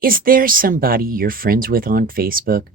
Is there somebody you're friends with on Facebook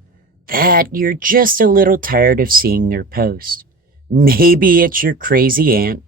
that you're just a little tired of seeing their post? Maybe it's your crazy aunt,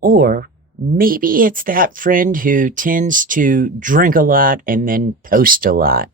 or maybe it's that friend who tends to drink a lot and then post a lot.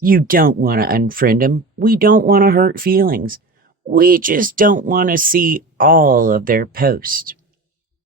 You don't want to unfriend them. We don't want to hurt feelings. We just don't want to see all of their posts.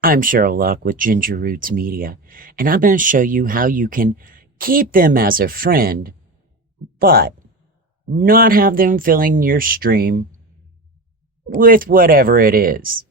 I'm Sheryl Loch with Ginger Roots Media, and I'm going to show you how you can keep them as a friend, but not have them filling your stream with whatever it is.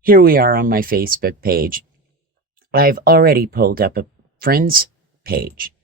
Here we are on my Facebook page. I've already pulled up a friends page.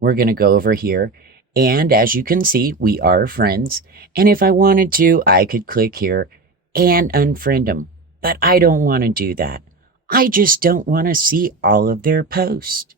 We're going to go over here, and as you can see, we are friends. And if I wanted to, I could click here and unfriend them. But I don't want to do that. I just don't want to see all of their posts.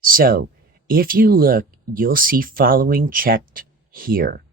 So if you look, you'll see following checked here.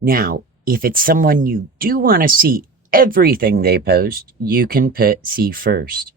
Now, if it's someone you do want to see everything they post, you can put see first.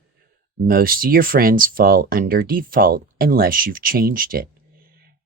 Most of your friends fall under default unless you've changed it.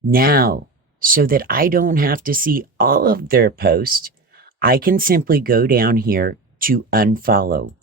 Now, so that I don't have to see all of their posts, I can simply go down here to unfollow.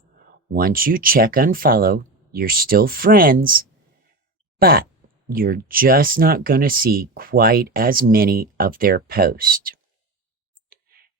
Once you check unfollow, you're still friends, but you're just not going to see quite as many of their posts.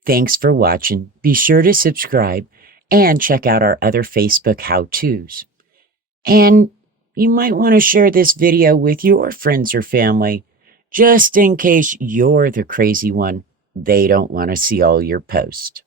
Thanks for watching. Be sure to subscribe and check out our other Facebook how-tos. And you might want to share this video with your friends or family, just in case you're the crazy one they don't want to see all your posts.